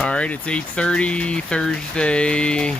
All right, it's 8:30, Thursday, the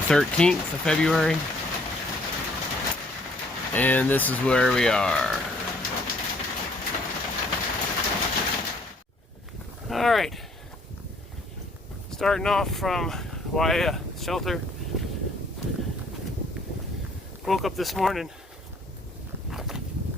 13th of February. And this is where we are. All right, starting off from Wayah shelter. Woke up this morning.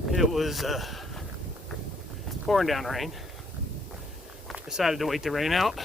It was pouring down rain. Decided to wait the rain out.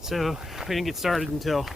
So we didn't get started until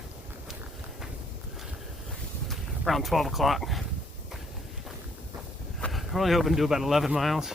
around 12 o'clock. We're only hoping to do about 11 miles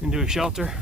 into a shelter.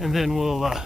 And then we'll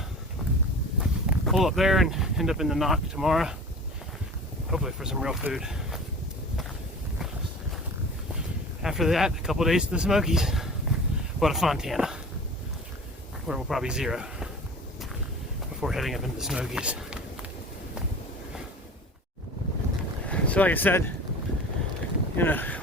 pull up there and end up in the knock tomorrow. Hopefully for some real food. After that, a couple days to the Smokies. What a Fontana, where we'll probably zero before heading up into the Smokies. So like I said,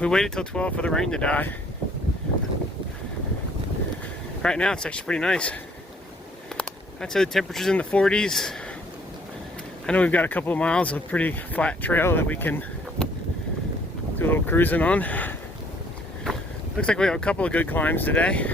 we waited till 12 for the rain to die. Right now it's actually pretty nice. I'd say the temperature's in the 40s. I know we've got a couple of miles of pretty flat trail that we can do a little cruising on. Looks like we have a couple of good climbs today,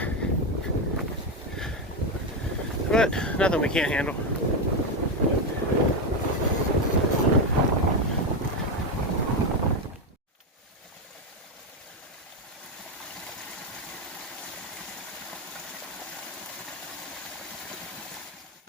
but nothing we can't handle.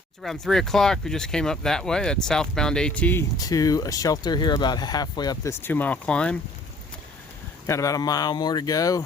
It's around 3 o'clock. We just came up that way, that's southbound AT, to a shelter here about halfway up this 2-mile climb. Got about a mile more to go.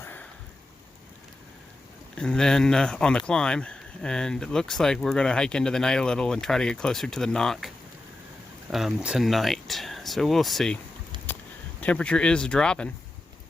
And then on the climb, and it looks like we're going to hike into the night a little and try to get closer to the knock tonight. So we'll see. Temperature is dropping.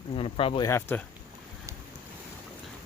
I'm going to probably have to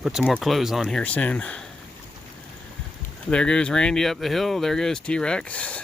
put some more clothes on here soon. There goes Randy up the hill. There goes T-Rex.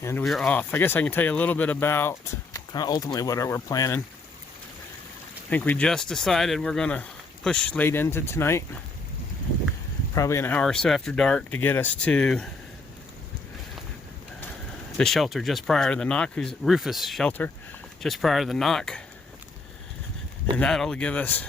And we're off. I guess I can tell you a little bit about kind of ultimately what we're planning. I think we just decided we're going to push late into tonight, probably an hour or so after dark, to get us to the shelter just prior to the knock, who's Rufus shelter, just prior to the knock. And that'll give us,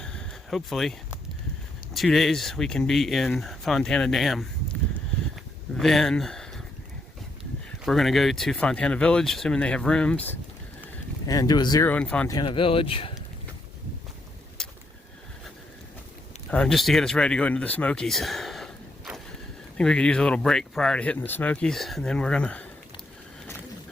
hopefully, 2 days we can be in Fontana Dam. Then we're going to go to Fontana Village, assuming they have rooms, and do a zero in Fontana Village. Just to get us ready to go into the Smokies. I think we could use a little break prior to hitting the Smokies, and then we're gonna,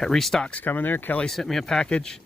got restocks coming there. Kelly sent me a package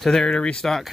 to there to restock.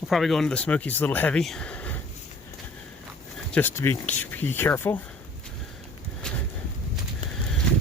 We'll probably go into the Smokies a little heavy, just to be careful.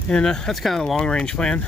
And that's kind of the long range plan.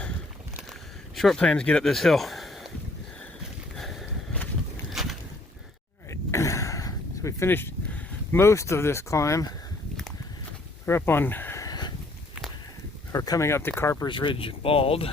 Short plan is get up this hill. So we finished most of this climb. We're up on, or coming up to Carper's Ridge Bald,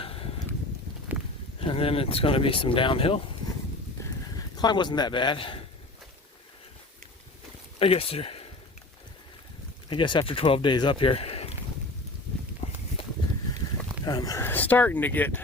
and then it's going to be some downhill. Climb wasn't that bad. I guess after 12 days up here, I'm starting to get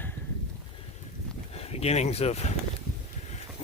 beginnings of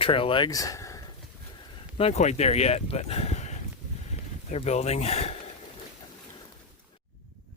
trail legs. Not quite there yet, but they're building.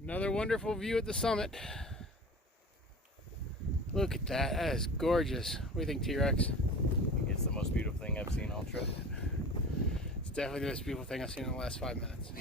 Another wonderful view at the summit. Look at that. That is gorgeous. What do you think, T-Rex? I think it's the most beautiful thing I've seen all trip. It's definitely the most beautiful thing I've seen in the last 5 minutes.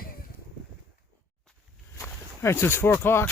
Alright, so it's 4 o'clock.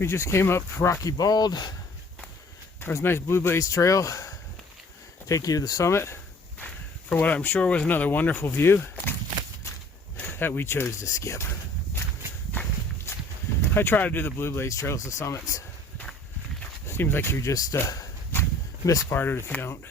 We just came up Rocky Bald. There's a nice Blue Blaze trail. Take you to the summit for what I'm sure was another wonderful view that we chose to skip. I try to do the Blue Blaze trails to summits. Seems like you just miss part of it if you don't.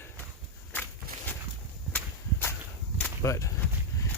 But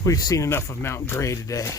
we've seen enough of Mount Gray today.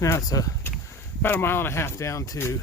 Now it's about a mile and a half down to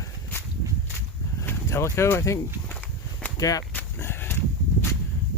Tellico, I think, Gap.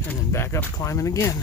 And then back up climbing again.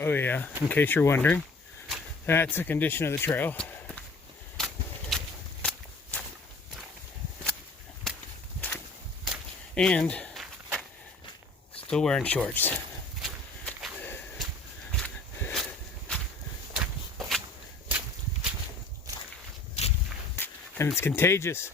Oh yeah, in case you're wondering, that's the condition of the trail. And still wearing shorts. And it's contagious.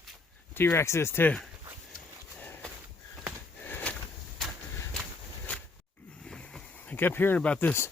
T-Rex is too. I kept hearing about this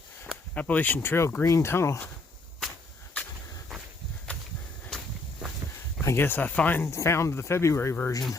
Appalachian Trail green tunnel. I guess I found the February version.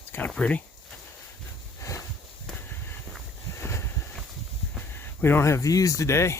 It's kind of pretty. We don't have views today,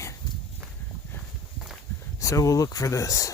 so we'll look for this.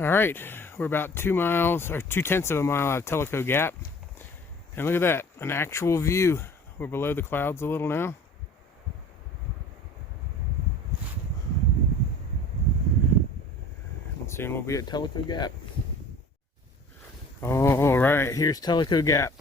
All right, we're about 2 miles, or 2/10 of a mile out of Tellico Gap. And look at that, an actual view. We're below the clouds a little now. And soon we'll be at Tellico Gap. All right, here's Tellico Gap.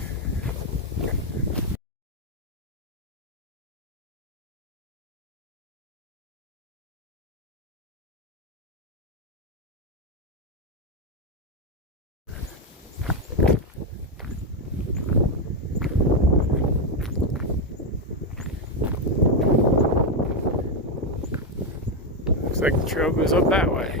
Looks like the trail goes up that way.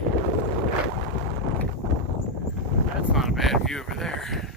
That's not a bad view over there.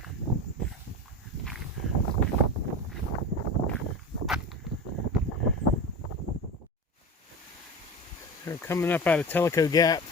We're coming up out of Tellico Gap.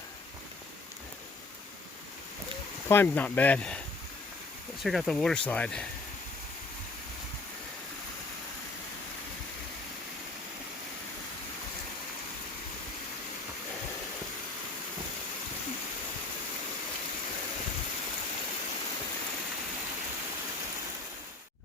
Climb's not bad. Let's check out the water slide.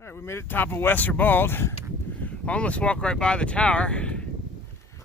Alright, we made it top of Wesser Bald. Almost walked right by the tower.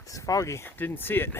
It's foggy, didn't see it.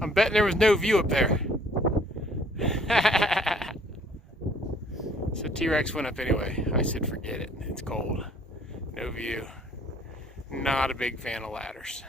I'm betting there was no view up there. So T-Rex went up anyway. I said forget it, it's cold. No view. Not a big fan of ladders.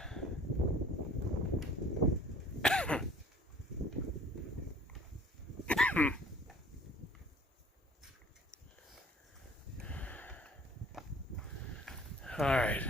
Alright.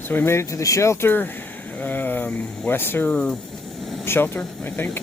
So we made it to the shelter. Wesser shelter, I think.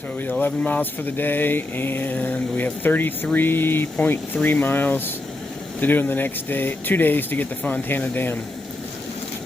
So we have 11 miles for the day, and we have 33.3 miles to do in the next day, 2 days to get to Fontana Dam.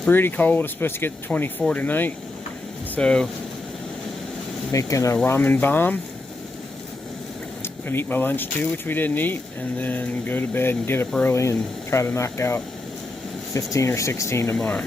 Pretty cold. It's supposed to get 24 tonight. So making a ramen bomb. Gonna eat my lunch too, which we didn't eat, and then go to bed and get up early and try to knock out 15 or 16 tomorrow.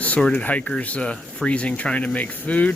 Sorted hikers freezing trying to make food.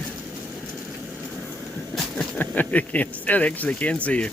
They actually can't see you.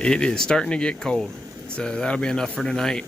It is starting to get cold, so that'll be enough for tonight.